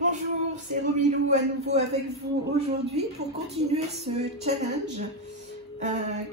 Bonjour, c'est Romilou à nouveau avec vous aujourd'hui pour continuer ce challenge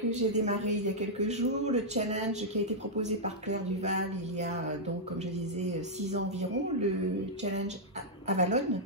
que j'ai démarré il y a quelques jours. Le challenge qui a été proposé par Claire Duval il y a donc, comme je disais, 6 ans environ, le challenge Avalon,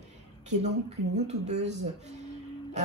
qui est donc une youtubeuse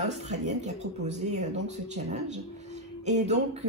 australienne qui a proposé donc ce challenge. Et donc,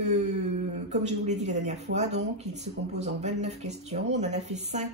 comme je vous l'ai dit la dernière fois, donc il se compose en 29 questions. On en a fait 5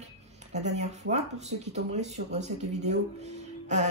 la dernière fois. Pour ceux qui tomberaient sur cette vidéo,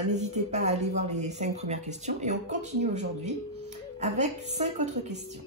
n'hésitez pas à aller voir les 5 premières questions. Et on continue aujourd'hui avec 5 autres questions.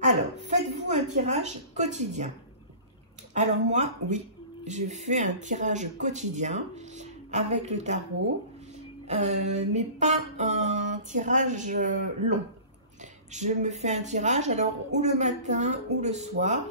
Alors, faites-vous un tirage quotidien? Alors moi, oui, je fais un tirage quotidien avec le tarot, mais pas un tirage long. Je me fais un tirage, alors ou le matin ou le soir,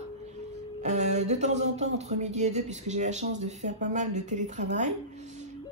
de temps en temps entre midi et 2, puisque j'ai la chance de faire pas mal de télétravail,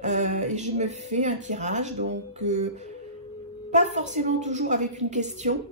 et je me fais un tirage, donc pas forcément toujours avec une question,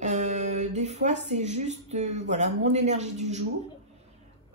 des fois c'est juste voilà, mon énergie du jour.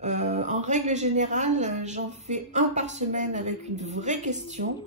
En règle générale, j'en fais un par semaine avec une vraie question.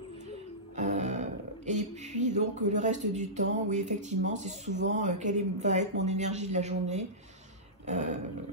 Et puis donc le reste du temps, oui effectivement, c'est souvent quelle va être mon énergie de la journée,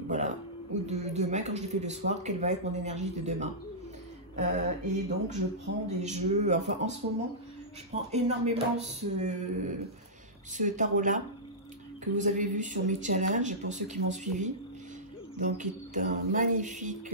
voilà, ou de demain quand je le fais le soir, quelle va être mon énergie de demain. Et donc je prends des jeux, enfin en ce moment, je prends énormément ce tarot-là, que vous avez vu sur mes challenges, pour ceux qui m'ont suivi. Donc est un magnifique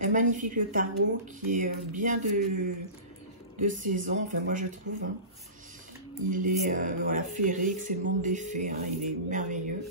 le tarot qui est bien de saison, enfin moi je trouve, hein. Il est voilà, féerique, c'est le monde des fées, hein, il est merveilleux.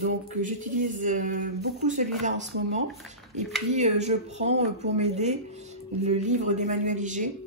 Donc j'utilise beaucoup celui-là en ce moment, et puis je prends pour m'aider le livre d'Emmanuel Iger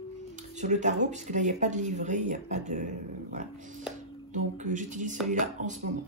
sur le tarot, puisque là il n'y a pas de livret, il n'y a pas de... voilà. Donc j'utilise celui-là en ce moment.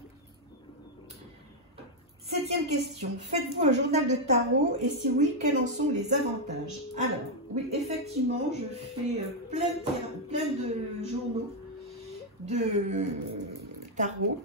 7e question, faites-vous un journal de tarot et si oui, quels en sont les avantages? Alors, oui, effectivement, je fais plein de journaux de tarot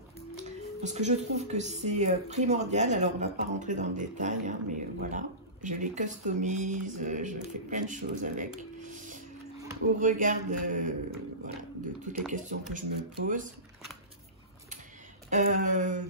parce que je trouve que c'est primordial. Alors, on ne va pas rentrer dans le détail, hein, mais voilà, je les customise, je fais plein de choses avec au regard voilà, de toutes les questions que je me pose.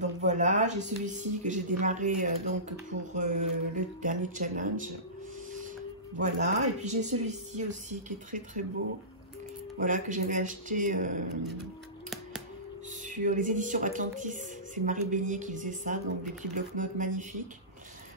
Donc voilà, j'ai celui-ci que j'ai démarré donc pour le dernier challenge. Voilà, et puis j'ai celui-ci aussi qui est très très beau. Voilà, que j'avais acheté sur les éditions Atlantis. C'est Marie Beignet qui faisait ça, donc des petits blocs-notes magnifiques.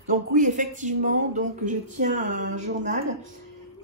Donc oui, effectivement, donc je tiens un journal.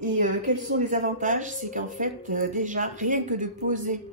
Et quels sont les avantages? C'est qu'en fait, déjà, rien que de poser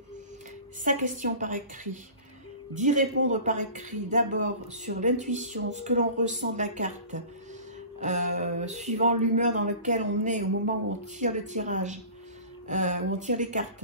sa question par écrit, d'y répondre par écrit d'abord sur l'intuition, ce que l'on ressent de la carte, suivant l'humeur dans laquelle on est au moment où on tire le tirage, où on tire les cartes.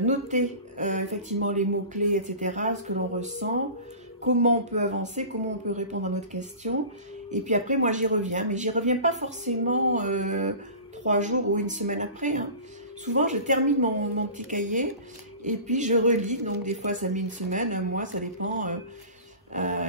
Noter effectivement les mots-clés, etc., ce que l'on ressent, comment on peut avancer, comment on peut répondre à notre question. Et puis après, moi j'y reviens, mais j'y reviens pas forcément 3 jours ou une semaine après, hein. Souvent, je termine mon petit cahier et puis je relis, donc des fois ça met une semaine, un mois, ça dépend,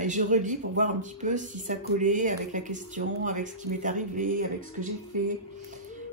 et je relis pour voir un petit peu si ça collait avec la question, avec ce qui m'est arrivé, avec ce que j'ai fait.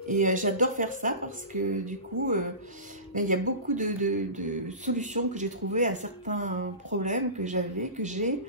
Et j'adore faire ça parce que du coup, il y a beaucoup de solutions que j'ai trouvées à certains problèmes que j'avais, que j'ai,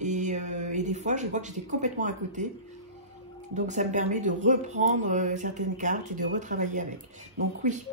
et des fois je vois que j'étais complètement à côté. Donc ça me permet de reprendre certaines cartes et de retravailler avec. Donc oui,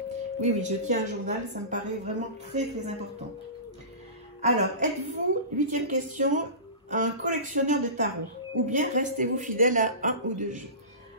je tiens un journal, ça me paraît vraiment très très important. Alors, êtes-vous, 8e question, un collectionneur de tarot? Ou bien restez-vous fidèle à un ou deux jeux?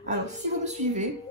Alors, si vous me suivez,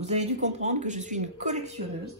vous avez dû comprendre que je suis une collectionneuse.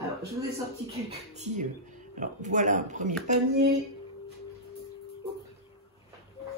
Alors, je vous ai sorti quelques petits... alors, voilà un premier panier. Oups.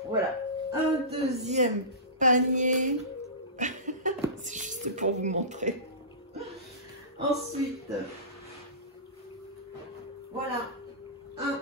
Voilà, un deuxième panier. C'est juste pour vous montrer. Ensuite, voilà un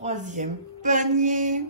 3e panier.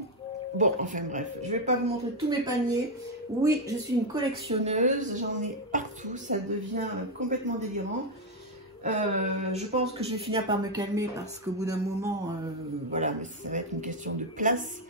Bon, enfin bref, je ne vais pas vous montrer tous mes paniers. Oui, je suis une collectionneuse, j'en ai partout, ça devient complètement délirant. Je pense que je vais finir par me calmer parce qu'au bout d'un moment, voilà, mais ça va être une question de place.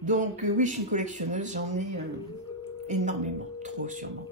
Donc oui, je suis une collectionneuse, j'en ai énormément, trop sûrement.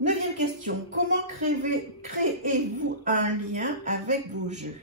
9e question, comment créez-vous un lien avec vos jeux?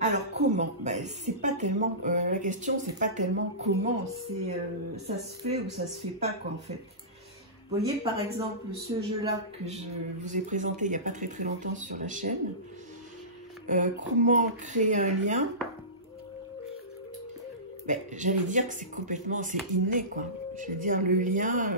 Alors comment? Ben, c'est pas tellement, la question c'est pas tellement comment, c'est ça se fait ou ça se fait pas quoi en fait. Vous voyez par exemple ce jeu-là que je vous ai présenté il n'y a pas très longtemps sur la chaîne. Comment créer un lien? Ben, j'allais dire que c'est complètement, c'est inné quoi. Je veux dire le lien,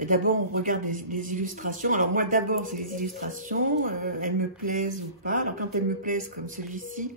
d'abord on regarde des illustrations. Alors moi d'abord c'est les illustrations, elles me plaisent ou pas. Alors quand elles me plaisent comme celui-ci,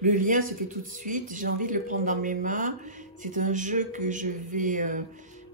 le lien se fait tout de suite. J'ai envie de le prendre dans mes mains. C'est un jeu que je vais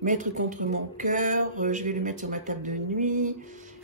mettre contre mon cœur. Je vais le mettre sur ma table de nuit.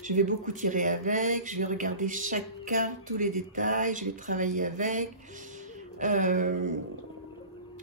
Je vais beaucoup tirer avec. Je vais regarder chaque carte, tous les détails. Je vais travailler avec.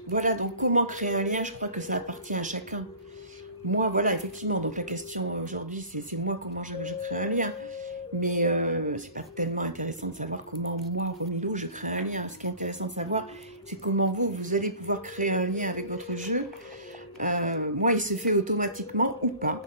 Voilà, donc comment créer un lien, je crois que ça appartient à chacun. Moi, voilà, effectivement, donc la question aujourd'hui, c'est moi, comment je crée un lien. Mais c'est pas tellement intéressant de savoir comment moi, Romilo, je crée un lien. Ce qui est intéressant de savoir, c'est comment vous allez pouvoir créer un lien avec votre jeu. Moi, il se fait automatiquement ou pas.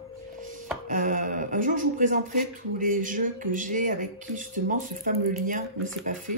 Un jour, je vous présenterai tous les jeux que j'ai avec qui, justement, ce fameux lien ne s'est pas fait,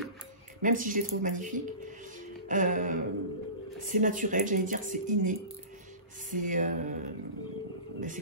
même si je les trouve magnifiques. C'est naturel, j'allais dire, c'est inné. C'est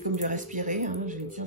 comme de respirer, hein, je vais dire,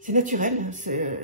c'est naturel,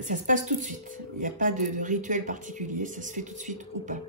ça se passe tout de suite. Il n'y a pas de rituel particulier, ça se fait tout de suite ou pas.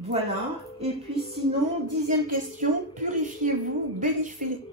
Voilà, et puis sinon, 10e question, purifiez-vous,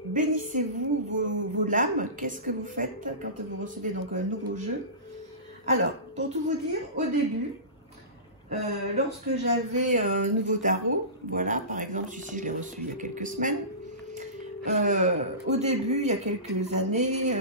bénissez-vous vos lames? Qu'est-ce que vous faites quand vous recevez donc un nouveau jeu? Alors, pour tout vous dire, au début, lorsque j'avais un nouveau tarot, voilà, par exemple, celui-ci, je l'ai reçu il y a quelques semaines. Au début, il y a quelques années,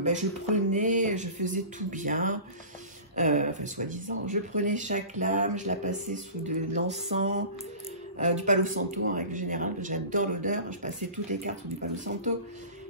ben, je faisais tout bien, enfin, soi-disant. Je prenais chaque lame, je la passais sous de l'encens, du Palo Santo en règle générale, j'adore l'odeur, je passais toutes les cartes sous du Palo Santo.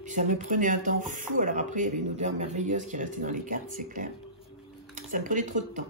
Puis ça me prenait un temps fou, alors après, il y avait une odeur merveilleuse qui restait dans les cartes, c'est clair. Ça me prenait trop de temps.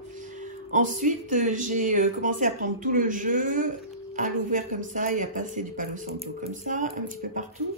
Ensuite, j'ai commencé à prendre tout le jeu, à l'ouvrir comme ça et à passer du Palo Santo comme ça, un petit peu partout.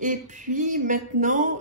Et puis maintenant,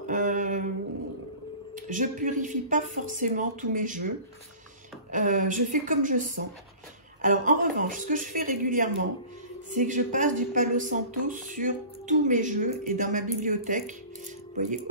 je purifie pas forcément tous mes jeux. Je fais comme je sens. Alors en revanche, ce que je fais régulièrement, c'est que je passe du Palo Santo sur tous mes jeux et dans ma bibliothèque. Vous voyez,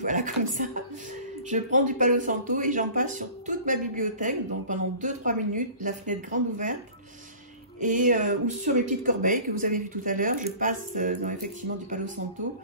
voilà comme ça. Je prends du Palo Santo et j'en passe sur toute ma bibliothèque, donc pendant 2-3 minutes, la fenêtre grande ouverte, et ou sur mes petites corbeilles que vous avez vu tout à l'heure, je passe effectivement du Palo Santo.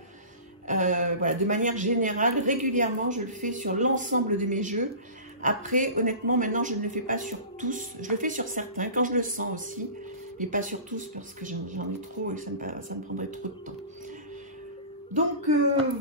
Voilà, de manière générale, régulièrement, je le fais sur l'ensemble de mes jeux. Après, honnêtement, maintenant, je ne le fais pas sur tous. Je le fais sur certains, quand je le sens aussi, mais pas sur tous parce que j'en ai trop et ça me prendrait trop de temps. Donc,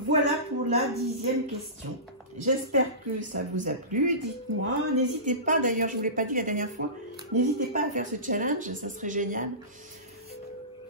voilà pour la 10e question. J'espère que ça vous a plu, dites-moi. N'hésitez pas, d'ailleurs, je ne vous l'ai pas dit la dernière fois, n'hésitez pas à faire ce challenge, ça serait génial.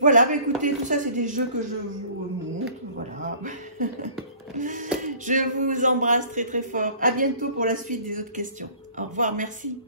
Voilà, bah écoutez, tout ça, c'est des jeux que je vous montre, voilà. Je vous embrasse très fort. À bientôt pour la suite des autres questions. Au revoir, merci.